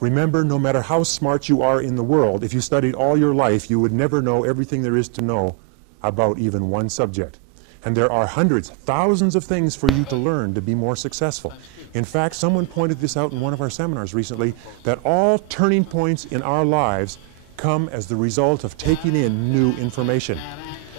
Remember, no matter how smart you are in the world, if you studied all your life, you would never know everything there is to know about even one subject. And there are hundreds, thousands of things for you to learn to be more successful. In fact, someone pointed this out in one of our seminars recently, that all turning points in our lives come as the result of taking in new information.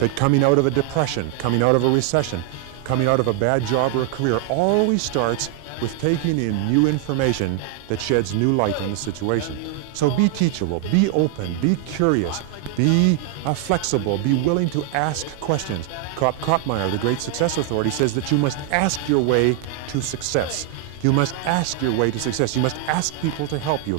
That coming out of a depression, coming out of a recession, coming out of a bad job or a career always starts with taking in new information that sheds new light on the situation. So be teachable, be open, be curious, be flexible, be willing to ask questions. Kopmeyer, the great success authority, says that you must ask your way to success. You must ask your way to success. You must ask people to help you.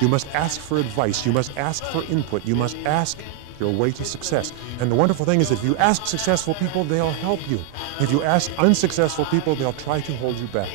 You must ask for advice. You must ask for input. You must ask your way to success. And the wonderful thing is, if you ask successful people, they'll help you. If you ask unsuccessful people, they'll try to hold you back.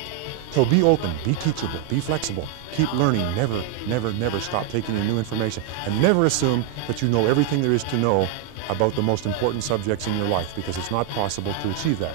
So be open, be teachable, be flexible, keep learning, never, never, never stop taking in new information, and never assume that you know everything there is to know about the most important subjects in your life, because it's not possible to achieve that.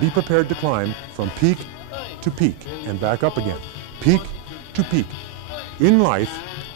Be prepared to climb from peak to peak and back up again, peak to peak. In life,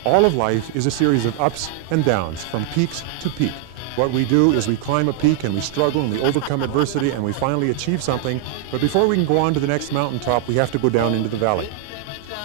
all of life is a series of ups and downs, from peaks to peak. What we do is we climb a peak and we struggle and we overcome adversity and we finally achieve something, but before we can go on to the next mountaintop, we have to go down into the valley.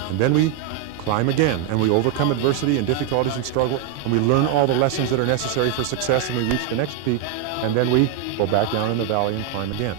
And then we climb again and we overcome adversity and difficulties and struggle, and we learn all the lessons that are necessary for success, and we reach the next peak, and then we go back down in the valley and climb again.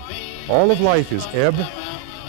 All of life is ebb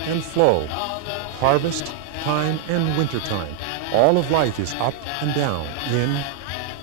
and flow, harvest time and winter time. All of life is up and down, in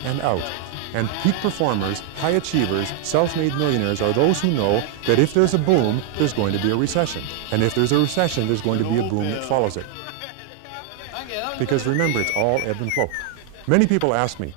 and out. And peak performers, high achievers, self-made millionaires are those who know that if there's a boom, there's going to be a recession. And if there's a recession, there's going to be a boom that follows it. Because remember, it's all ebb and flow. Many people ask me,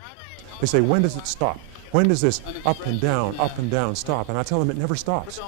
they say, when does it stop? When does this up and down stop? And I tell them it never stops.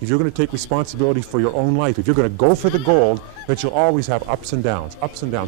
If you're going to take responsibility for your own life, if you're going to go for the gold, that you'll always have ups and downs.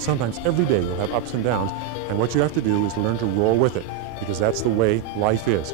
Sometimes every day you'll have ups and downs. And what you have to do is learn to roll with it, because that's the way life is.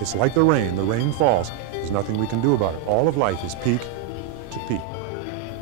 It's like the rain falls. There's nothing we can do about it. All of life is peak to peak.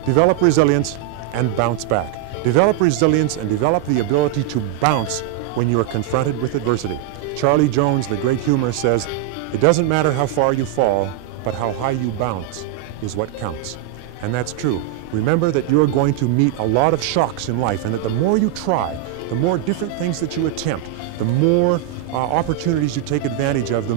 Develop resilience and bounce back. Develop resilience and develop the ability to bounce when you are confronted with adversity. Charlie Jones, the great humorist, says, "It doesn't matter how far you fall, but how high you bounce is what counts." And that's true. Remember that you're going to meet a lot of shocks in life, and that the more you try, the more different things that you attempt, the more opportunities you take advantage of, the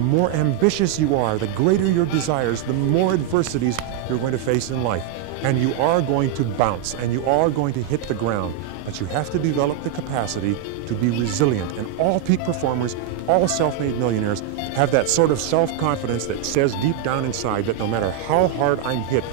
more ambitious you are, the greater your desires, the more adversities you're going to face in life. And you are going to bounce, and you are going to hit the ground. But you have to develop the capacity to be resilient. And all peak performers, all self-made millionaires, have that sort of self-confidence that says deep down inside that no matter how hard I'm hit,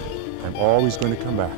I'm always going to come back.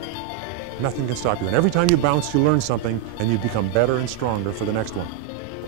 Nothing can stop you. And every time you bounce, you learn something, and you become better and stronger for the next one.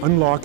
Unlock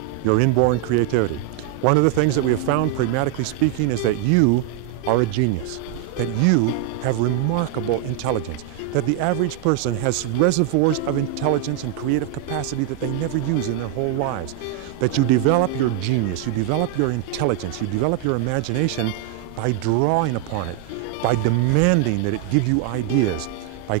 your inborn creativity. One of the things that we have found, pragmatically speaking, is that you are a genius, that you have remarkable intelligence, that the average person has reservoirs of intelligence and creative capacity that they never use in their whole lives, that you develop your genius, you develop your intelligence, you develop your imagination by drawing upon it, by demanding that it give you ideas, by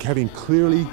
having clearly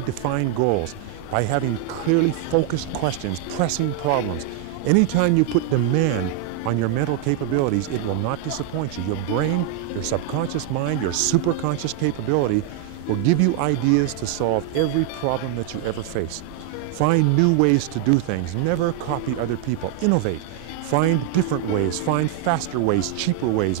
defined goals, by having clearly focused questions, pressing problems. Anytime you put demand on your mental capabilities, it will not disappoint you. Your brain, your subconscious mind, your superconscious capability will give you ideas to solve every problem that you ever face. Find new ways to do things. Never copy other people. Innovate. Find different ways. Find faster ways, cheaper ways,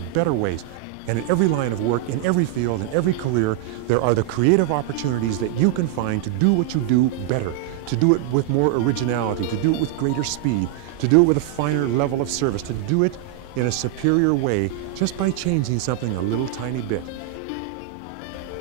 better ways. And in every line of work, in every field, in every career, there are the creative opportunities that you can find to do what you do better, to do it with more originality, to do it with greater speed, to do it with a finer level of service, to do it in a superior way just by changing something a little tiny bit.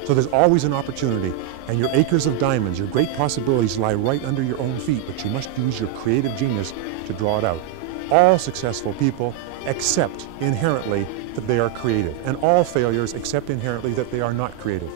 So there's always an opportunity, and your acres of diamonds, your great possibilities lie right under your own feet, but you must use your creative genius to draw it out. All successful people accept inherently that they are creative, and all failures accept inherently that they are not creative.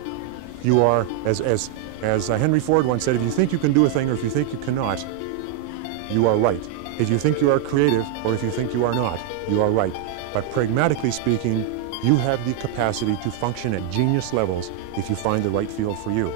You are, as Henry Ford once said, if you think you can do a thing or if you think you cannot, you are right. If you think you are creative or if you think you are not, you are right. But pragmatically speaking, you have the capacity to function at genius levels if you find the right field for you.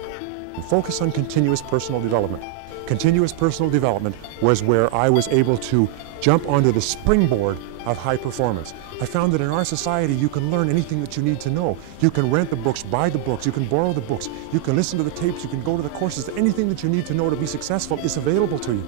And focus on continuous personal development. Continuous personal development was where I was able to jump onto the springboard of high performance. I found that in our society you can learn anything that you need to know. You can rent the books, buy the books, you can borrow the books, you can listen to the tapes, you can go to the courses. Anything that you need to know to be successful is available to you.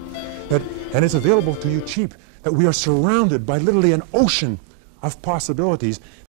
And it's available to you cheap. That we are surrounded by literally an ocean of possibilities.